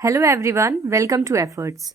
Hello everyone, welcome to efforts.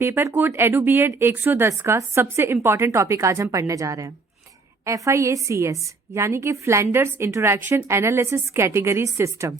Paper code EDU B Ed 110 का सबसे important topic आज हम पढ़ने जा रहे हैं। FIACS यानी कि Flanders interaction analysis category system,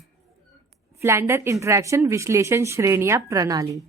Flanders interaction विश्लेषण श्रेणियां प्रणाली।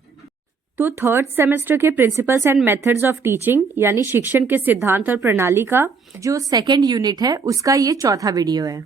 तो थर्ड सेमेस्टर के principles and methods of teaching यानी शिक्षण के सिद्धांत और प्रणाली का जो सेकेंड यूनिट है उसका ये चौथा वीडियो है।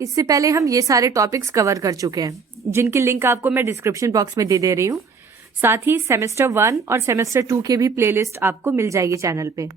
इससे पहले हम ये सारे टॉपिक्स कवर कर चुके हैं, जिनकी लिंक आपको मैं डिस्क्रिप्शन बॉक्स में दे रही हूँ। साथ ही सेमेस्टर 1 और सेमेस्टर 2 के भी प्लेलिस्ट आपको मिल जाएगी चैनल पे।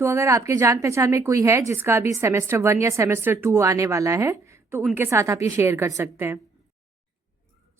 तो अगर आपके जान पहचान में कोई है जिसका अभी सेमेस्टर 1 या सेमेस्टर 2 आने वाला है तो उनके साथ आप ये शेयर कर सकते हैं।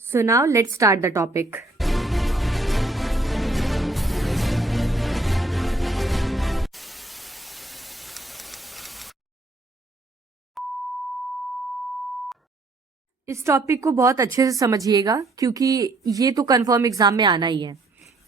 So now let's start the topic. इस टॉपिक को बहुत अच्छे से समझिएगा क्योंकि ये तो कंफर्म एग्जाम में आना ही है।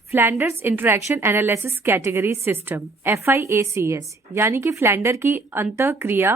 Flanders interaction analysis category system FIACS यानी कि फ्लैंडर की अंतःक्रिया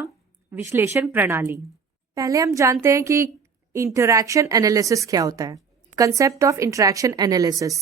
विश्लेषण प्रणाली। पहले हम जानते हैं कि इंटरैक्शन एनालिसिस क्या होता है। कंसेप्ट ऑफ इंटरैक्शन एनालिसिस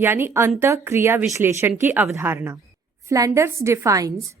यानी अंतःक्रिया विश्लेषण की अवधारणा। Flanders defines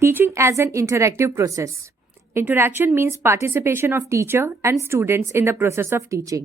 teaching as an interactive process. Interaction means participation of teacher and students in the process of teaching.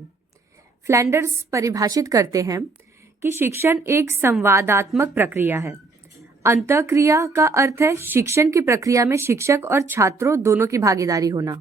Flanders परिभाषित करते हैं कि शिक्षण एक संवादात्मक प्रक्रिया है। अंतःक्रिया का अर्थ है शिक्षण की प्रक्रिया में शिक्षक और छात्रों दोनों की भागीदारी होना।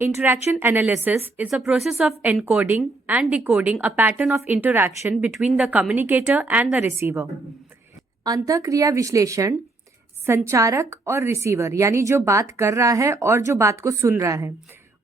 Interaction analysis is a process of encoding and decoding a pattern of interaction between the communicator and the receiver. अंतःक्रिया विश्लेषण संचारक और रिसीवर यानी जो बात कर रहा है और जो बात को सुन रहा है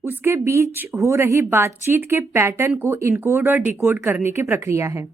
उसके बीच हो रही बातचीत के पैटर्न को इनकोड और डिकोड करने की प्रक्रिया है।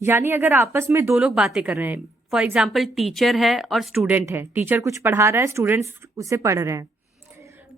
यानी अगर आपस में दो लोग बातें कर रहे हैं, फॉर एग्जाम्पल टीचर है और स्टूडेंट है, टीचर कुछ पढ़ा रहा है, स्टूडेंट्स उसे पढ़ रहे हैं,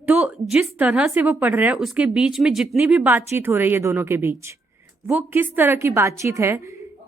तो जिस तरह से वो पढ़ रहे हैं उसके बीच में जितनी भी बातचीत हो रही है दोनों के बीच, वो किस तरह की बातचीत है,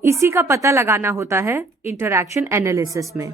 इसी का पता लगाना होता है इंटरैक्शन एनालिसिस में।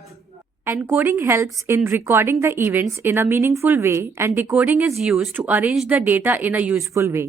Encoding helps in recording the events in a meaningful way and decoding is used to arrange the data in a useful way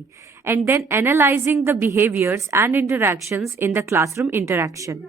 and then analyzing the behaviors and interactions in the classroom interaction.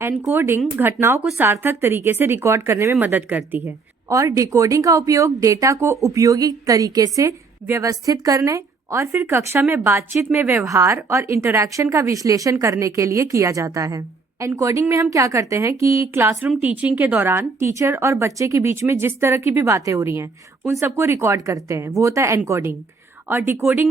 Encoding घटनाओं को सार्थक तरीके से record करने में मदद करती है और डिकोडिंग का उपयोग डेटा को उपयोगी तरीके से व्यवस्थित करने और फिर कक्षा में बातचीत में व्यवहार और इंटरैक्शन का विश्लेषण करने के लिए किया जाता है। एनकोडिंग में हम क्या करते हैं कि क्लासरूम टीचिंग के दौरान टीचर और बच्चे के बीच में जिस तरह की भी बातें हो रही हैं उन सबको रिकॉर्ड करते हैं, वो होता है एनकोडिंग। और डिकोडिंग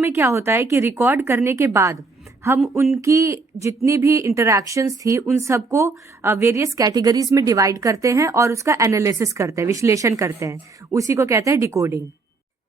में क्या होता है कि रिकॉर्ड करने के बाद हम उनकी जितनी भी इंटरैक्शंस थी उन सबको वेरियस कैटेगरीज में डिवाइड करते हैं और उसका एनालिसिस करते हैं, विश्लेषण करते हैं, उसी को कहते हैं decoding.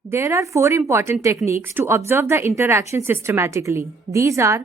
There are 4 important techniques to observe the interaction systematically. These are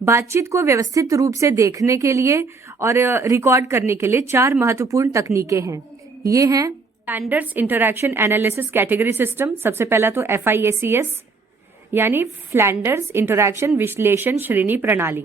बातचीत को व्यवस्थित रूप से देखने के लिए और रिकॉर्ड करने के लिए 4 महत्वपूर्ण तकनीकें हैं। ये हैं Flanders interaction analysis category system, सबसे पहला तो FIACS यानी फ्लैंडर्स इंटरैक्शन विश्लेषण श्रेणी प्रणाली।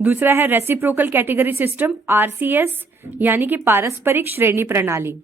दूसरा है रेसिप्रोकल कैटेगरी सिस्टम RCS यानी कि पारस्परिक श्रेणी प्रणाली।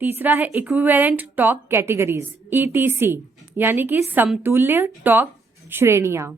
तीसरा है इक्विवेलेंट टॉक कैटेगरीज ETC यानी कि समतुल्य टॉक श्रेणियां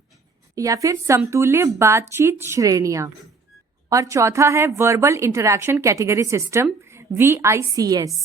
या फिर समतुल्य बातचीत श्रेणियां। और चौथा है verbal interaction category system VICS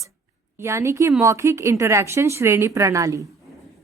यानी कि मौखिक इंटरैक्शन श्रेणी प्रणाली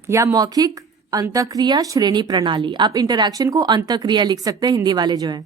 या मौखिक अंतःक्रिया श्रेणी प्रणाली। आप इंटरैक्शन को अंतःक्रिया लिख सकते हैं, हिंदी वाले जो हैं।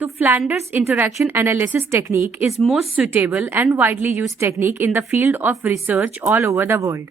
तो Flanders interaction analysis technique is most suitable and widely use technique in the field of research all over the world.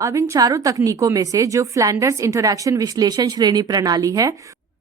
अब इन चारों तकनीकों में से जो फ्लैंडर्स इंटरैक्शन विश्लेषण श्रेणी प्रणाली है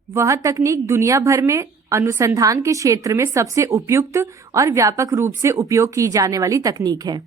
वह तकनीक दुनिया भर में अनुसंधान के क्षेत्र में सबसे उपयुक्त और व्यापक रूप से उपयोग की जाने वाली तकनीक है।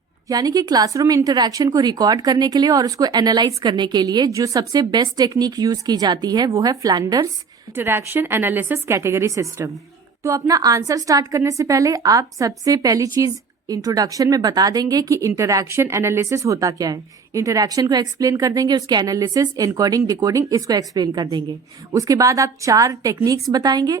यानी कि क्लासरूम इंटरैक्शन को रिकॉर्ड करने के लिए और उसको एनालाइज करने के लिए जो सबसे बेस्ट टेक्निक यूज की जाती है वो है Flanders interaction analysis category system. तो अपना आंसर स्टार्ट करने से पहले आप सबसे पहली चीज इंट्रोडक्शन में बता देंगे कि इंटरैक्शन एनालिसिस होता क्या है। इंटरैक्शन को एक्सप्लेन कर देंगे, उसके एनालिसिस, एनकोडिंग, डिकोडिंग इसको एक्सप्लेन कर देंगे। उसके बाद आप 4 टेक्निक्स बताएंगे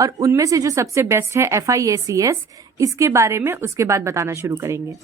और उनमें से जो सबसे बेस्ट है FIACS, इसके बारे में उसके बाद बताना शुरू करेंगे।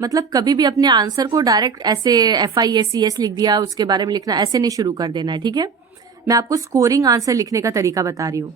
मतलब कभी भी अपने आंसर को डायरेक्ट ऐसे FIACS लिख दिया उसके बारे में लिखना ऐसे नहीं शुरू कर देना है, ठीक है। मैं आपको स्कोरिंग आंसर लिखने का तरीका बता रही हूँ।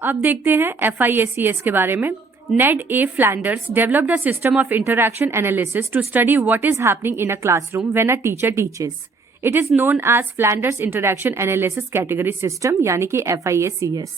अब देखते हैं FIACS के बारे में। Ned A. Flanders developed a system of interaction analysis to study what is happening in a classroom when a teacher teaches. It is known as Flanders Interaction Analysis Category System यानी कि FIACS।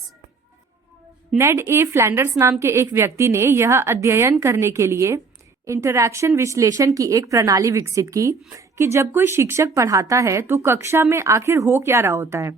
नेड ए Flanders नाम के एक व्यक्ति ने यह अध्ययन करने के लिए इंटरैक्शन विश्लेषण की एक प्रणाली विकसित की कि जब कोई शिक्षक पढ़ाता है तो कक्षा में आखिर हो क्या रहा होता है।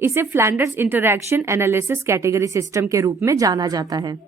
इसे Flanders interaction analysis category system के रूप में जाना जाता है।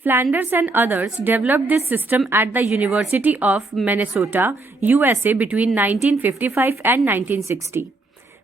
Flanders and others developed this system at the University of Minnesota, USA between 1955 and 1960.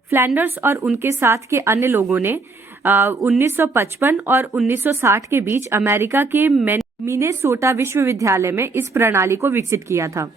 Flanders और उनके साथ के अन्य लोगों ने 1955 और 1960 के बीच अमेरिका के मिनेसोटा विश्वविद्यालय में इस प्रणाली को विकसित किया था।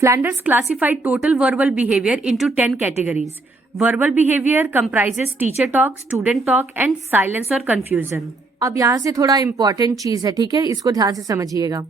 Flanders classified total verbal behaviour into 10 categories. Verbal behaviour comprises teacher talk, student talk and silence और कंफ्यूजन। अब यहाँ से थोड़ा इंपॉर्टेंट चीज है, ठीक है, इसको ध्यान से समझिएगा।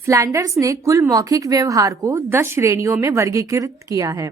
फ्लैंडर्स ने कुल मौखिक व्यवहार को 10 श्रेणियों में वर्गीकृत किया है।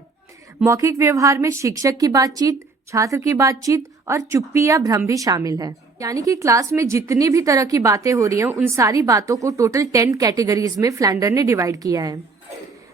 मौखिक व्यवहार में शिक्षक की बातचीत, छात्र की बातचीत और चुप्पी या भ्रम भी शामिल है। यानी कि क्लास में जितनी भी तरह की बातें हो रही हैं उन सारी बातों को टोटल 10 कैटेगरीज में फ्लैंडर ने डिवाइड किया है।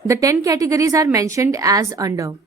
The 10 categories are mentioned as under.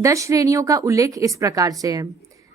10 श्रेणियों का उल्लेख इस प्रकार से है।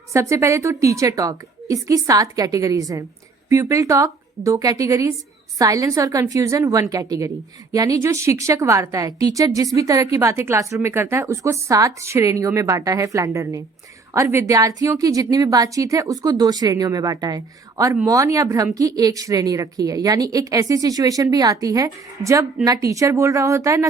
सबसे पहले तो टीचर टॉक, इसकी 7 कैटेगरीज हैं। प्यूपिल टॉक 2 कैटेगरीज, साइलेंस और कंफ्यूजन 1 कैटेगरी। यानी जो शिक्षक वार्ता है, टीचर जिस भी तरह की बातें क्लासरूम में करता है उसको 7 श्रेणियों में बांटा है फ्लैंडर ने। और विद्यार्थियों की जितनी भी बातचीत है उसको 2 श्रेणियों में बांटा है। और मौन या भ्रम की 1 श्रेणी रखी है। यानी एक ऐसी सिचुएशन भी आती है जब ना टीचर बोल रहा होता है ना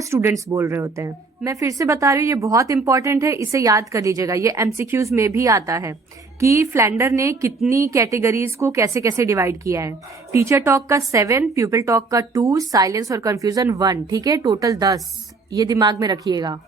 स्टूडेंट्स बोल रहे होते हैं। मैं फिर से बता रही हूँ, ये बहुत इंपॉर्टेंट है, इसे याद कर लीजिएगा। ये MCQs में भी आता है कि फ्लैंडर ने कितनी कैटेगरीज को कैसे कैसे डिवाइड किया है। टीचर टॉक का 7, प्यूपिल टॉक का 2, साइलेंस और कंफ्यूजन 1, ठीक है, टोटल 10। ये दिमाग में रखिएगा।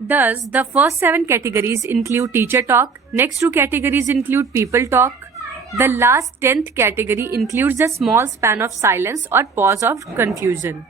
Thus, the first 7 categories include teacher talk, next 2 categories include people talk, the last 10th category includes the small span of silence or pause of confusion.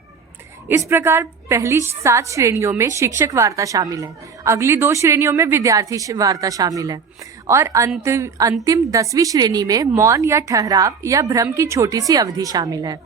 इस प्रकार पहली 7 श्रेणियों में शिक्षक वार्ता शामिल है, अगली 2 श्रेणियों में विद्यार्थी वार्ता शामिल है और अंतिम 10वीं श्रेणी में मौन या ठहराव या भ्रम की छोटी सी अवधि शामिल है।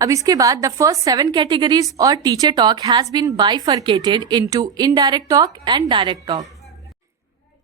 अब इसके बाद द फर्स्ट 7 कैटेगरीज और teacher talk has been bifurcated into indirect talk and direct talk.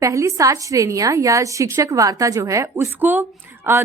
पहली 7 श्रेणियां या शिक्षक वार्ता जो है उसको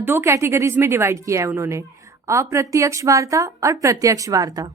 2 कैटेगरीज में डिवाइड किया है उन्होंने, अप्रत्यक्ष वार्ता और प्रत्यक्ष वार्ता।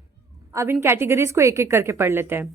अब इन कैटेगरीज को एक एक करके पढ़ लेते हैं।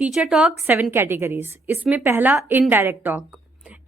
Teacher talk 7 categories. इसमें पहला indirect talk.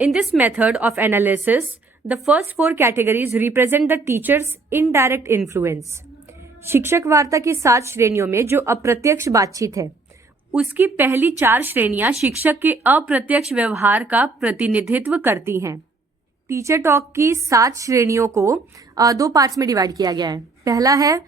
In this method of analysis the first 4 categories represent the teachers indirect influence. शिक्षक वार्ता की 7 श्रेणियों में जो अप्रत्यक्ष बातचीत है उसकी पहली 4 श्रेणियां शिक्षक के अप्रत्यक्ष व्यवहार का प्रतिनिधित्व करती हैं। टीचर टॉक की 7 श्रेणियों को 2 पार्ट्स में डिवाइड किया गया है। पहला है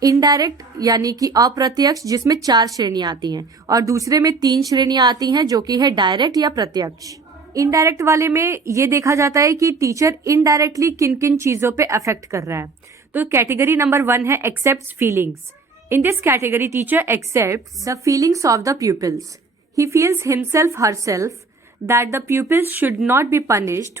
इनडायरेक्ट यानी कि अप्रत्यक्ष, जिसमें 4 श्रेणियां आती हैं, और दूसरे में 3 श्रेणियां आती हैं जो कि है डायरेक्ट या प्रत्यक्ष। इनडायरेक्ट वाले में ये देखा जाता है कि टीचर इनडायरेक्टली किन किन चीजों पे अफेक्ट कर रहा है। तो कैटेगरी नंबर 1 है accepts feelings. In this category teacher accepts the feelings of the pupils. He feels himself herself that the pupils should not be punished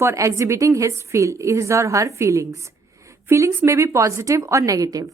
for exhibiting his और हर फीलिंग्स। फीलिंग्स में भी positive और negative.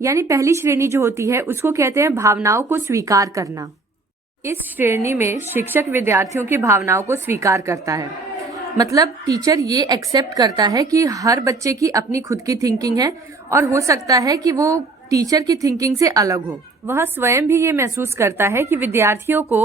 यानी पहली श्रेणी जो होती है उसको कहते हैं भावनाओं को स्वीकार करना। इस श्रेणी में शिक्षक विद्यार्थियों की भावनाओं को स्वीकार करता है। मतलब टीचर ये एक्सेप्ट करता है कि हर बच्चे की अपनी खुद की थिंकिंग है और हो सकता है कि वो टीचर की थिंकिंग से अलग हो। वह स्वयं भी ये महसूस करता है कि विद्यार्थियों को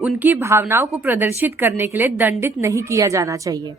उनकी भावनाओं को प्रदर्शित करने के लिए दंडित नहीं किया जाना चाहिए।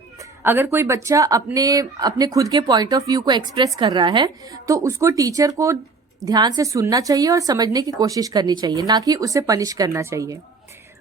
अगर कोई बच्चा अपने खुद के पॉइंट ऑफ व्यू को एक्सप्रेस कर रहा है तो उसको टीचर को ध्यान से सुनना चाहिए और समझने की कोशिश करनी चाहिए, ना कि उसे पनिश करना चाहिए।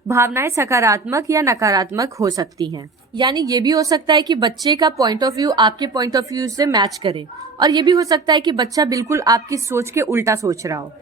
भावनाएं सकारात्मक या नकारात्मक हो सकती हैं। यानी ये भी हो सकता है कि बच्चे का पॉइंट ऑफ व्यू आपके पॉइंट ऑफ व्यू से मैच करे, और ये भी हो सकता है कि बच्चा बिल्कुल आपकी सोच के उल्टा सोच रहा हो।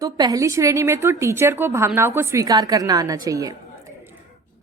तो पहली श्रेणी में तो टीचर को भावनाओं को स्वीकार करना आना चाहिए।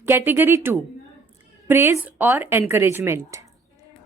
कैटेगरी 2 प्रेज और एनकरेजमेंट।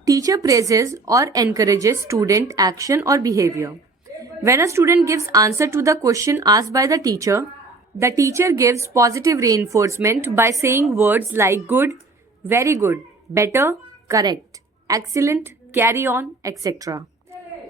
टीचर प्रेजेस और एनकरेजेस स्टूडेंट एक्शन और behaviour. When a student gives answer to the question asked by the teacher gives positive reinforcement by saying words like good, very good, better, correct, excellent, carry on, etcetera.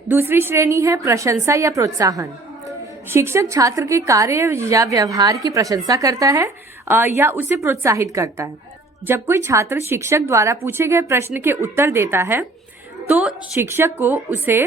दूसरी श्रेणी है प्रशंसा या प्रोत्साहन। शिक्षक छात्र के कार्य या व्यवहार की प्रशंसा करता है या उसे प्रोत्साहित करता है। जब कोई छात्र शिक्षक द्वारा पूछे गए प्रश्न के उत्तर देता है तो शिक्षक को उसे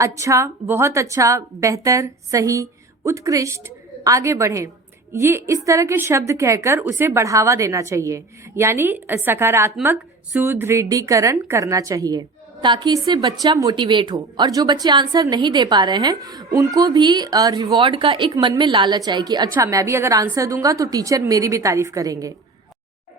अच्छा, बहुत अच्छा, बेहतर, सही, उत्कृष्ट, आगे बढ़ें, ये इस तरह के शब्द कहकर उसे बढ़ावा देना चाहिए, यानी सकारात्मक सुदृढ़ीकरण करना चाहिए, ताकि इससे बच्चा मोटिवेट हो। और जो बच्चे आंसर नहीं दे पा रहे हैं उनको भी रिवॉर्ड का एक मन में लालच आए कि अच्छा, मैं भी अगर आंसर दूंगा तो टीचर मेरी भी तारीफ करेंगे।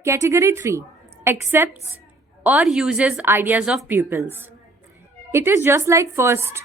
कैटेगरी 3, एक्सेप्ट्स और uses ideas of pupils. It is just like first,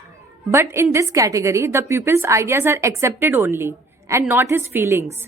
but in this category, the pupil's ideas are accepted only and not his feelings.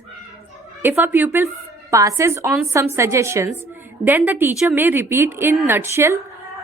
If a pupil passes on some suggestions, then the teacher may repeat in nutshell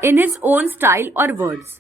in his own style or words.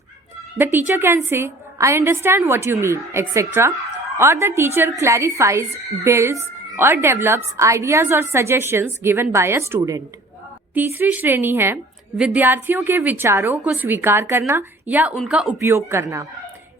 The teacher can say, I understand what you mean, etc. Or the teacher clarifies, builds or develops ideas or suggestions given by a student. तीसरी श्रेणी है विद्यार्थियों के विचारों को स्वीकार करना या उनका उपयोग करना।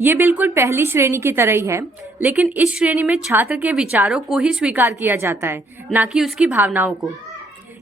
ये बिल्कुल पहली श्रेणी की तरह ही है, लेकिन इस श्रेणी में छात्र के विचारों को ही स्वीकार किया जाता है, ना कि उसकी भावनाओं को।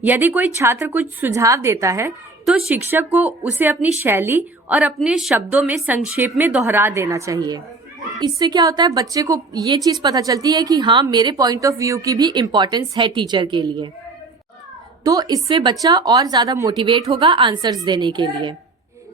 यदि कोई छात्र कुछ सुझाव देता है तो शिक्षक को उसे अपनी शैली और अपने शब्दों में संक्षेप में दोहरा देना चाहिए। इससे क्या होता है, बच्चे को ये चीज पता चलती है कि हाँ, मेरे पॉइंट ऑफ व्यू की भी इम्पोर्टेंस है टीचर के लिए। तो इससे बच्चा और ज्यादा मोटिवेट होगा आंसर्स देने के लिए।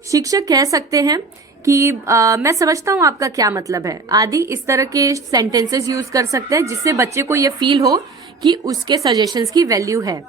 शिक्षक कह सकते हैं कि मैं समझता हूँ आपका क्या मतलब है, आदि इस तरह के सेंटेंसेस यूज कर सकते हैं जिससे बच्चे को ये फील हो कि उसके सजेशंस की वैल्यू है।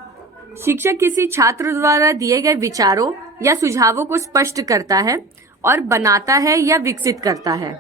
शिक्षक किसी छात्र द्वारा दिए गए विचारों या सुझावों को स्पष्ट करता है और बनाता है या विकसित करता है।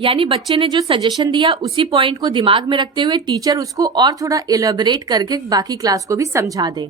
यानी बच्चे ने जो सजेशन दिया उसी पॉइंट को दिमाग में रखते हुए टीचर उसको और थोड़ा एलेबोरेट करके बाकी क्लास को भी समझा दे।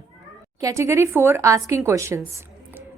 Category 4, asking questions.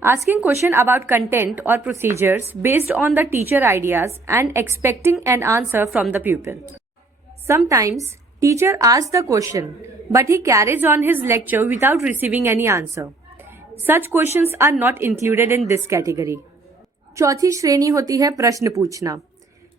Asking question about content or procedures based on the teacher ideas and expecting an answer from the pupil. Sometimes teacher asks the question, but he carries on his lecture without receiving any answer. Such questions are not included in this category. चौथी श्रेणी होती है प्रश्न पूछना।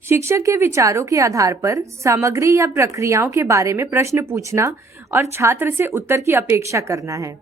शिक्षक के विचारों के आधार पर सामग्री या प्रक्रियाओं के बारे में प्रश्न पूछना और छात्र से उत्तर की अपेक्षा करना है।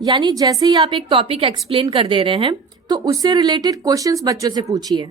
यानी जैसे ही आप एक टॉपिक एक्सप्लेन कर दे रहे हैं तो उससे रिलेटेड क्वेश्चंस बच्चों से पूछिए।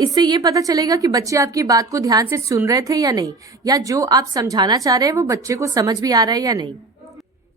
इससे ये पता चलेगा कि बच्चे आपकी बात को ध्यान से सुन रहे थे या नहीं, या जो आप समझाना चाह रहे हैं वो बच्चे को समझ भी आ रहा है या नहीं।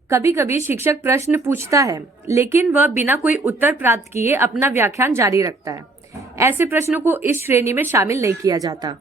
कभी कभी शिक्षक प्रश्न पूछता है लेकिन वह बिना कोई उत्तर प्राप्त किए अपना व्याख्यान जारी रखता है। ऐसे प्रश्नों को इस श्रेणी में शामिल नहीं किया जाता।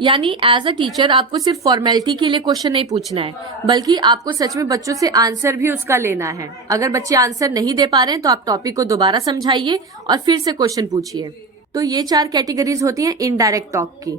यानी एज अ टीचर आपको सिर्फ फॉर्मेलिटी के लिए क्वेश्चन नहीं पूछना है, बल्कि आपको सच में बच्चों से आंसर भी उसका लेना है। अगर बच्चे आंसर नहीं दे पा रहे हैं तो आप टॉपिक को दोबारा समझाइए और फिर से क्वेश्चन पूछिए। तो ये 4 कैटेगरीज होती हैं इनडायरेक्ट टॉक की।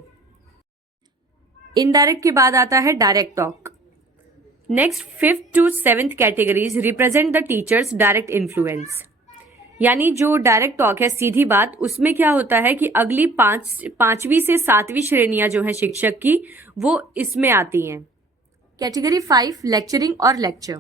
इनडायरेक्ट के बाद आता है direct talk. Next 5th to 7th categories represent the teachers direct influence. यानी जो डायरेक्ट टॉक है, सीधी बात, उसमें क्या होता है कि अगली 5वीं से 7वीं श्रेणियां जो है शिक्षक की, वो इसमें आती हैं। कैटेगरी 5, लेक्चरिंग और लेक्चर।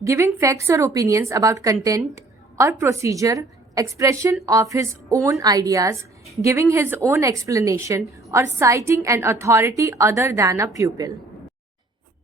गिविंग फैक्ट्स और ओपिनियंस अबाउट कंटेंट और procedure, expression of his own ideas, giving his own explanation और citing an authority other than a pupil.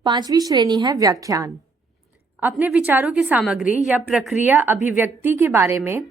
5वीं श्रेणी है व्याख्यान। अपने विचारों की सामग्री या प्रक्रिया अभिव्यक्ति के बारे में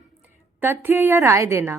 तथ्य या राय देना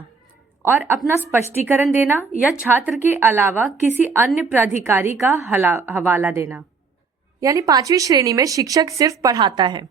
और अपना स्पष्टीकरण देना या छात्र के अलावा किसी अन्य प्राधिकारी का हवाला देना। यानी 5वीं श्रेणी में शिक्षक सिर्फ पढ़ाता है,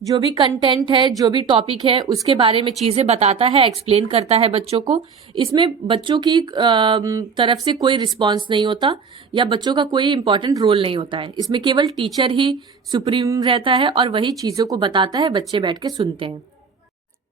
जो भी कंटेंट है, जो भी टॉपिक है, उसके बारे में चीजें बताता है, एक्सप्लेन करता है बच्चों को। इसमें बच्चों की तरफ से कोई रिस्पॉन्स नहीं होता या बच्चों का कोई इंपॉर्टेंट रोल नहीं होता है। इसमें केवल टीचर ही सुप्रीम रहता है और वही चीजों को बताता है, बच्चे बैठ के सुनते हैं।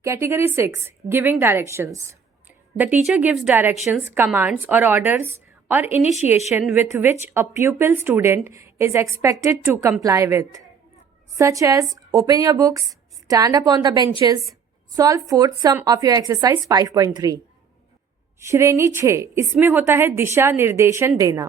Category 6, giving directions. The teacher gives directions, commands और ऑर्डर्स और initiation with which a pupil student is expected to comply with, such as open your books, stand up on the benches, solve fourth sum of your exercise 5.3. श्रेणी 6, इसमें होता है दिशा निर्देशन देना।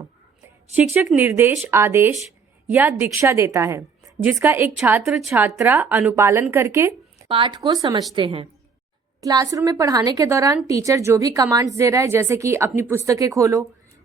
शिक्षक निर्देश, आदेश या दीक्षा देता है जिसका एक छात्र छात्रा अनुपालन करके पाठ को समझते हैं। क्लासरूम में पढ़ाने के दौरान टीचर जो भी कमांड्स दे रहा है, जैसे कि अपनी पुस्तकें खोलो,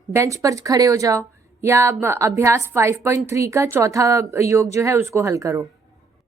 बेंच पर खड़े हो जाओ, या अभ्यास 5.3 का चौथा योग जो है उसको हल करो,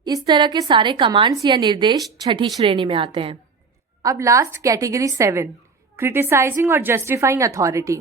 इस तरह के सारे कमांड्स या निर्देश छठी श्रेणी में आते हैं। अब लास्ट कैटेगरी 7, क्रिटिसाइजिंग और justifying authority.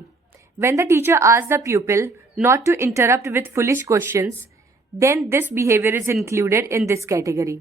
When the teacher asks the pupil not to interrupt with foolish questions, then this behavior is included in this category.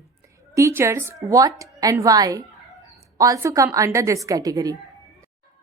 Teachers, what and why also come under this category.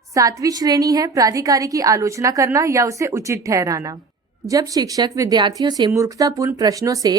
7वीं श्रेणी है प्राधिकारी की आलोचना करना या उसे उचित ठहराना। जब शिक्षक विद्यार्थियों से मूर्खतापूर्ण प्रश्नों से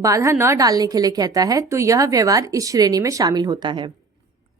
बाधा न डालने के लिए कहता है तो यह व्यवहार इस श्रेणी में शामिल होता है।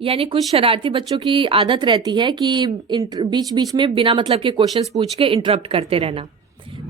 यानी कुछ शरारती बच्चों की आदत रहती है कि बीच बीच में बिना मतलब के क्वेश्चंस पूछ के इंटरप्ट करते रहना।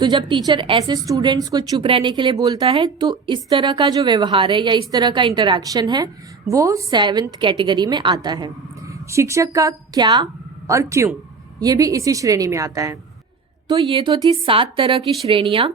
तो जब टीचर ऐसे स्टूडेंट्स को चुप रहने के लिए बोलता है तो इस तरह का जो व्यवहार है या इस तरह का इंटरैक्शन है वो 7th कैटेगरी में आता है। शिक्षक का क्या और क्यों, ये भी इसी श्रेणी में आता है। तो ये तो थी 7 तरह की श्रेणियां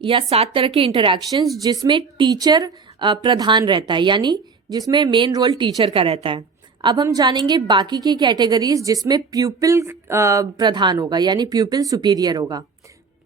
या 7 तरह के इंटरैक्शंस जिसमें टीचर प्रधान रहता है, यानी जिसमें मेन रोल टीचर का रहता है। अब हम जानेंगे बाकी की कैटेगरीज जिसमें प्यूपिल प्रधान होगा, यानी प्यूपिल सुपीरियर होगा।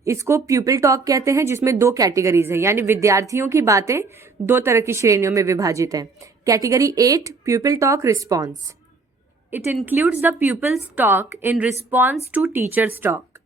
इसको प्यूपिल टॉक कहते हैं, जिसमें 2 कैटेगरीज हैं, यानी विद्यार्थियों की बातें 2 तरह की श्रेणियों में विभाजित हैं। Category 8, pupil talk response. It includes the pupils talk in response to teachers talk.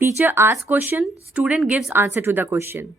Teacher ask question, student gives answer to the question.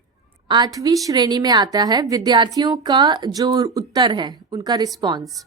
8वीं श्रेणी में आता है विद्यार्थियों का जो उत्तर है उनका रिस्पॉन्स।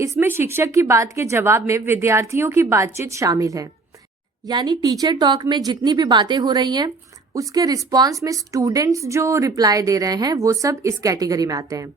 इसमें शिक्षक की बात के जवाब में विद्यार्थियों की बातचीत शामिल है, यानी टीचर टॉक में जितनी भी बातें हो रही हैं उसके रिस्पॉन्स में स्टूडेंट्स जो रिप्लाई दे रहे हैं वो सब इस कैटेगरी में आते हैं।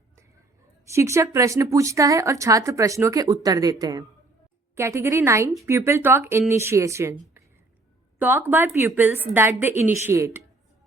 शिक्षक प्रश्न पूछता है और छात्र प्रश्नों के उत्तर देते हैं। Category 9, प्यूपिल talk initiation. Talk bye pupils that they initiate,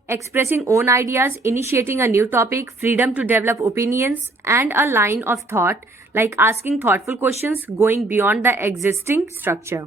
expressing own ideas, initiating a new topic, freedom to develop opinions, and a line of thought like asking thoughtful questions, going beyond the existing structure.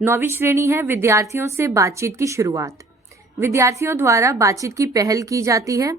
9वीं श्रेणी है विद्यार्थियों से बातचीत की शुरुआत। विद्यार्थियों द्वारा बातचीत की पहल की जाती है,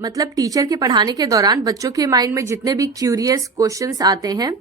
मतलब टीचर के पढ़ाने के दौरान बच्चों के माइंड में जितने भी क्यूरियस क्वेश्चंस आते हैं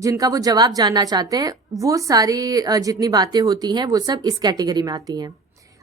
जिनका वो जवाब जानना चाहते हैं, वो सारी जितनी बातें होती हैं वो सब इस कैटेगरी में आती हैं।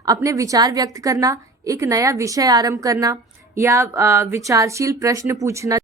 अपने विचार व्यक्त करना, एक नया विषय आरंभ करना या विचारशील प्रश्न पूछना,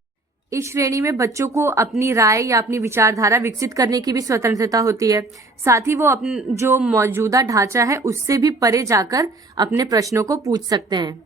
इस श्रेणी में बच्चों को अपनी राय या अपनी विचारधारा विकसित करने की भी स्वतंत्रता होती है। साथ ही वो अपने जो मौजूदा ढांचा है उससे भी परे जाकर अपने प्रश्नों को पूछ सकते हैं।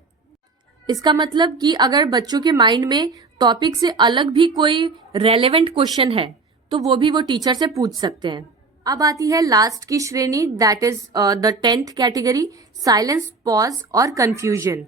इसका मतलब कि अगर बच्चों के माइंड में टॉपिक से अलग भी कोई रेलेवेंट क्वेश्चन है तो वो भी वो टीचर से पूछ सकते हैं। अब आती है लास्ट की श्रेणी, that is the 10th category, silence, pause और confusion.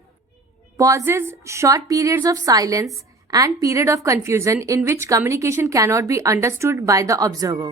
Pauses, short periods of silence and period of confusion in which communication cannot be understood by the observer.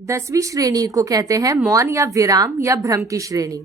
10वीं श्रेणी को कहते हैं मौन या विराम या भ्रम की श्रेणी।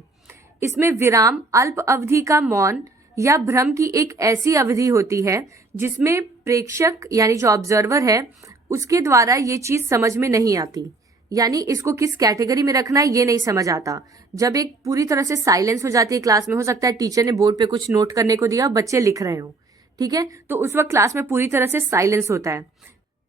इसमें विराम अल्प अवधि का मौन या भ्रम की एक ऐसी अवधि होती है जिसमें प्रेक्षक यानी जो ऑब्जर्वर है उसके द्वारा ये चीज समझ में नहीं आती, यानी इसको किस कैटेगरी में रखना है ये नहीं समझ आता। जब एक पूरी तरह से साइलेंस हो जाती है क्लास में, हो सकता है टीचर ने बोर्ड पे कुछ नोट करने को दिया, बच्चे लिख रहे हो, ठीक है, तो उस वक्त क्लास में पूरी तरह से साइलेंस होता है।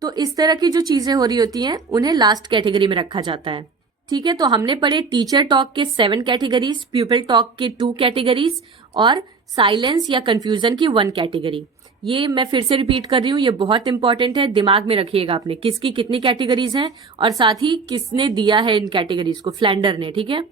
तो इस तरह की जो चीजें हो रही होती हैं उन्हें लास्ट कैटेगरी में रखा जाता है। ठीक है, तो हमने पढ़े टीचर टॉक के 7 कैटेगरीज, प्यूपिल टॉक के 2 कैटेगरीज और साइलेंस या कंफ्यूजन की 1 कैटेगरी। ये मैं फिर से रिपीट कर रही हूँ, ये बहुत इंपॉर्टेंट है, दिमाग में रखिएगा आपने किसकी कितनी कैटेगरीज हैं और साथ ही किसने दिया है इन कैटेगरीज को, फ्लैंडर ने। ठीक है,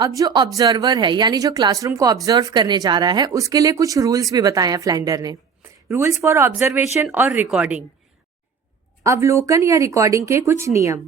अब जो ऑब्जर्वर है यानी जो क्लासरूम को ऑब्जर्व करने जा रहा है उसके लिए कुछ रूल्स भी बताए हैं फ्लैंडर ने। रूल्स फॉर ऑब्जर्वेशन और रिकॉर्डिंग, अवलोकन या रिकॉर्डिंग के कुछ नियम।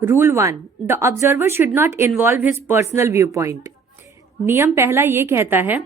Rule 1, the observer should not involve his personal view point. नियम पहला ये कहता है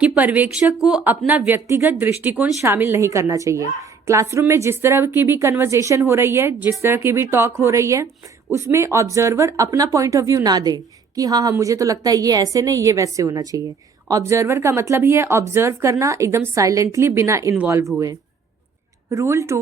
कि पर्यवेक्षक को अपना व्यक्तिगत दृष्टिकोण शामिल नहीं करना चाहिए। क्लासरूम में जिस तरह की भी कन्वर्सेशन हो रही है, जिस तरह की भी टॉक हो रही है, उसमें ऑब्जर्वर अपना पॉइंट ऑफ व्यू ना दे कि हाँ मुझे तो लगता है ये ऐसे नहीं, ये वैसे होना चाहिए। ऑब्जर्वर का मतलब ही है ऑब्जर्व करना एकदम साइलेंटली बिना इन्वॉल्व हुए। Rule 2,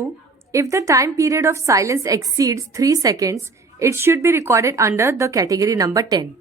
if the time period of silence exceeds 3 seconds, it should be recorded under the category number 10।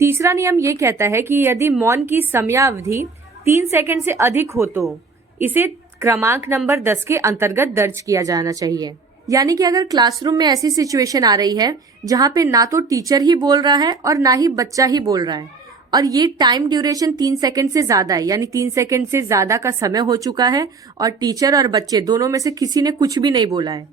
तीसरा नियम ये कहता है कि यदि मौन की समयावधि 3 सेकंड से अधिक हो तो इसे क्रमांक नंबर 10 के अंतर्गत दर्ज किया जाना चाहिए। यानी कि अगर क्लासरूम में ऐसी सिचुएशन आ रही है जहाँ पे ना तो टीचर ही बोल रहा है और ना ही बच्चा ही बोल रहा है, और ये टाइम ड्यूरेशन 3 सेकंड से ज्यादा है, यानी 3 सेकंड से ज्यादा का समय हो चुका है और टीचर और बच्चे दोनों में से किसी ने कुछ भी नहीं बोला है,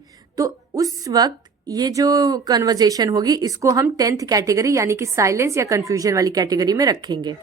तो उस वक्त ये जो कन्वर्जेशन होगी इसको हम 10th कैटेगरी यानी कि साइलेंस या कंफ्यूजन वाली कैटेगरी में रखेंगे।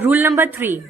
Rule number 3,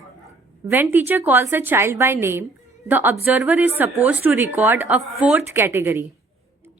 when teacher calls a child by name the observer is suppose to record a 4th category.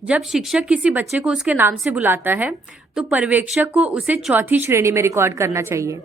जब शिक्षक किसी बच्चे को उसके नाम से बुलाता है तो पर्यवेक्षक को उसे 4थी श्रेणी में रिकॉर्ड करना चाहिए।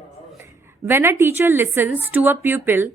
When a teacher listens to a pupil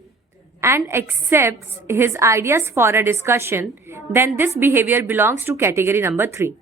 and accepts his ideas for a discussion, then this behavior belongs to category number 3.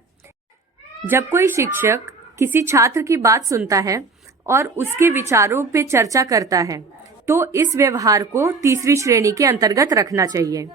जब कोई शिक्षक किसी छात्र की बात सुनता है और उसके विचारों पे चर्चा करता है तो इस व्यवहार को तीसरी श्रेणी के अंतर्गत रखना चाहिए।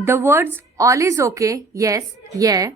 The words all is okay, yes, yeah,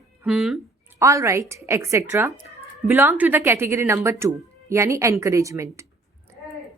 all right, etc. belong to the category number 2 यानी encouragement।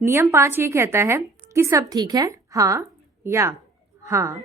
नियम 5 ये कहता है कि सब ठीक है, हाँ या हाँ,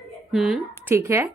ठीक है।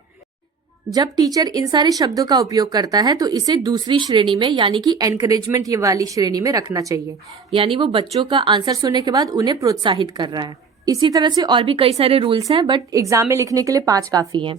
जब टीचर इन सारे शब्दों का उपयोग करता है तो इसे दूसरी श्रेणी में यानी कि एनकरेजमेंट ये वाली श्रेणी में रखना चाहिए, यानी वो बच्चों का आंसर सुनने के बाद उन्हें प्रोत्साहित कर रहा है। इसी तरह से और भी कई सारे रूल्स हैं, बट एग्जाम में लिखने के लिए 5 काफी हैं।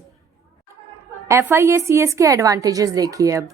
FIACS के एडवांटेजेस देखिए अब।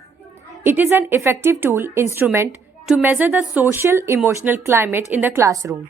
It is an effective tool instrument to measure the social emotional climate in the classroom.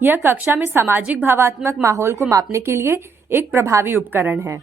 यह कक्षा में सामाजिक भावात्मक माहौल को मापने के लिए एक प्रभावी उपकरण है।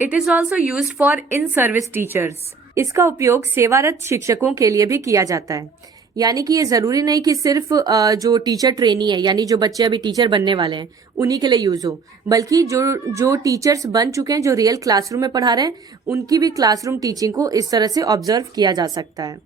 It is also used for in service teachers. इसका उपयोग सेवारत शिक्षकों के लिए भी किया जाता है, यानी कि ये जरूरी नहीं कि सिर्फ जो टीचर ट्रेनी है यानी जो बच्चे अभी टीचर बनने वाले हैं उन्हीं के लिए यूज हो, बल्कि जो टीचर्स बन चुके हैं, जो रियल क्लासरूम में पढ़ा रहे हैं, उनकी भी क्लासरूम टीचिंग को इस तरह से ऑब्जर्व किया जा सकता है।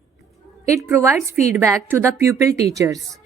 It provides feedback to the pupil teachers.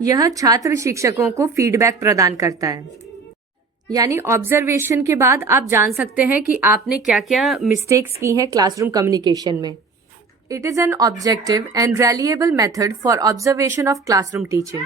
यह छात्र शिक्षकों को फीडबैक प्रदान करता है, यानी ऑब्जर्वेशन के बाद आप जान सकते हैं कि आपने क्या क्या मिस्टेक्स की हैं क्लासरूम कम्युनिकेशन में। It is an objective and reliable method for observation of classroom teaching.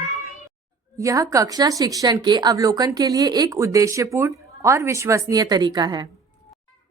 यह कक्षा शिक्षण के अवलोकन के लिए एक उद्देश्यपूर्ण और विश्वसनीय तरीका है।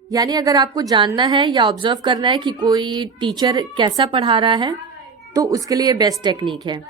यानी अगर आपको जानना है या ऑब्जर्व करना है कि कोई टीचर कैसा पढ़ा रहा है तो उसके लिए बेस्ट टेक्निक है।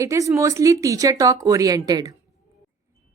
It is mostly teacher talk oriented.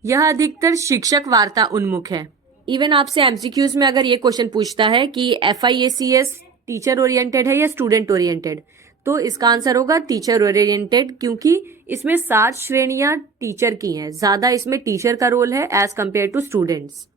यह अधिकतर शिक्षक वार्ता उन्मुख है। इवन आपसे एमसीक्यूज में अगर ये क्वेश्चन पूछता है कि FIACS टीचर ओरिएंटेड है या स्टूडेंट ओरिएंटेड, तो इसका आंसर होगा टीचर ओरिएंटेड, क्योंकि इसमें 7 श्रेणियां टीचर की हैं, ज्यादा इसमें टीचर का रोल है as compare to students.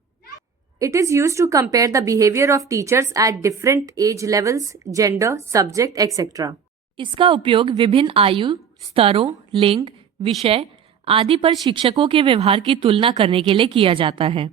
It is used to compare the behaviour of teachers at different age levels, gender, subject etcetera. इसका उपयोग विभिन्न आयु स्तरों, लिंग, विषय आदि पर शिक्षकों के व्यवहार की तुलना करने के लिए किया जाता है।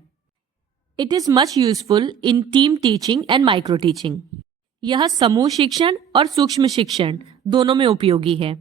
It is much useful in team teaching and micro teaching. यह समूह शिक्षण और सूक्ष्म शिक्षण दोनों में उपयोगी है।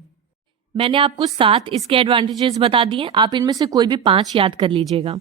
मैंने आपको 7 इसके एडवांटेजेस बता दिए, आप इनमें से कोई भी 5 याद कर लीजिएगा।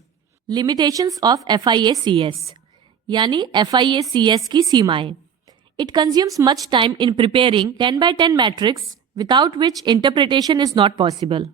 लिमिटेशंस ऑफ FIACS यानी FIACS की सीमाएं। It consumes much time in preparing 10x10 matrix without which interpretation is not possible.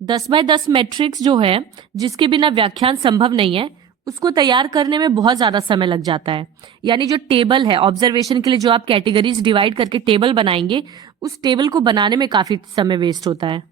10x10 matrix जो है, जिसके बिना व्याख्यान संभव नहीं है, उसको तैयार करने में बहुत ज्यादा समय लग जाता है। यानी जो टेबल है ऑब्जर्वेशन के लिए, जो आप कैटेगरीज डिवाइड करके टेबल बनाएंगे, उस टेबल को बनाने में काफी समय वेस्ट होता है।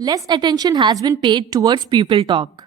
Less attention has been paid towards people talk.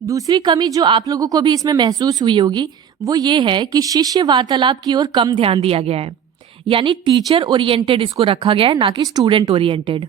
दूसरी कमी जो आप लोगों को भी इसमें महसूस हुई होगी वो ये है कि शिष्य वार्तालाप की ओर कम ध्यान दिया गया है, यानी टीचर ओरिएंटेड इसको रखा गया है, ना कि स्टूडेंट ओरिएंटेड।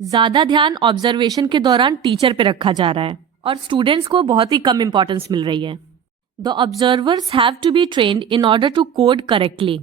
ज्यादा ध्यान ऑब्जर्वेशन के दौरान टीचर पे रखा जा रहा है और स्टूडेंट्स को बहुत ही कम इंपॉर्टेंस मिल रही है। The observers have to be trained in order to code correctly.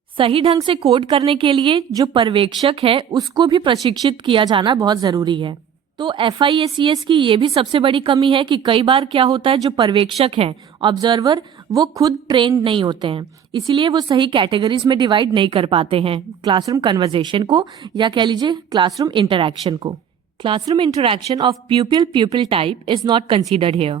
सही ढंग से कोड करने के लिए जो पर्यवेक्षक है उसको भी प्रशिक्षित किया जाना बहुत जरूरी है। तो FIACS की ये भी सबसे बड़ी कमी है कि कई बार क्या होता है, जो पर्यवेक्षक हैं ऑब्जर्वर, वो खुद ट्रेंड नहीं होते हैं, इसीलिए वो सही कैटेगरीज में डिवाइड नहीं कर पाते हैं क्लासरूम कन्वर्जेशन को, या कह लीजिए क्लासरूम इंटरैक्शन को। Classroom interaction of प्यूपिल type is not considered here.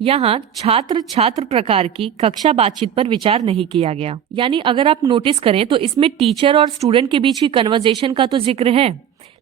यहाँ छात्र छात्र प्रकार की कक्षा बातचीत पर विचार नहीं किया गया। यानी अगर आप नोटिस करें तो इसमें टीचर और स्टूडेंट के बीच की कन्वर्जेशन का तो जिक्र है,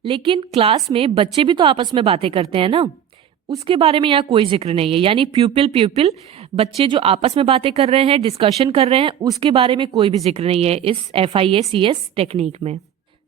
लेकिन क्लास में बच्चे भी तो आपस में बातें करते हैं ना, उसके बारे में यहाँ कोई जिक्र नहीं है, यानी प्यूपिल बच्चे जो आपस में बातें कर रहे हैं, डिस्कशन कर रहे हैं, उसके बारे में कोई भी जिक्र नहीं है इस FIACS टेक्निक में।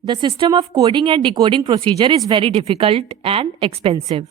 The system of coding and decoding procedure is very difficult and expensive.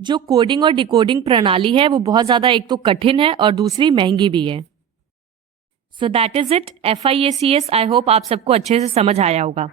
जो कोडिंग और डिकोडिंग प्रणाली है वो बहुत ज्यादा एक तो कठिन है और दूसरी महंगी भी है। So that is it FIACS। I hope आप सबको अच्छे से समझ आया होगा।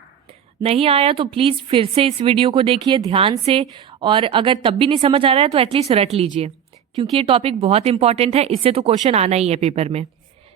नहीं आया तो प्लीज फिर से इस वीडियो को देखिए ध्यान से, और अगर तब भी नहीं समझ आ रहा है तो एटलीस्ट रट लीजिए, क्योंकि ये टॉपिक बहुत इंपॉर्टेंट है, इससे तो क्वेश्चन आना ही है पेपर में।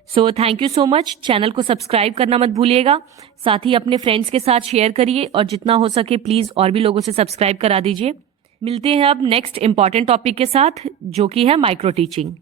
So thank you so much. Channel को सब्सक्राइब करना मत भूलिएगा, साथ ही अपने फ्रेंड्स के साथ शेयर करिए, और जितना हो सके प्लीज और भी लोगों से सब्सक्राइब करा दीजिए। मिलते हैं अब नेक्स्ट इंपॉर्टेंट टॉपिक के साथ, जो कि है माइक्रो टीचिंग।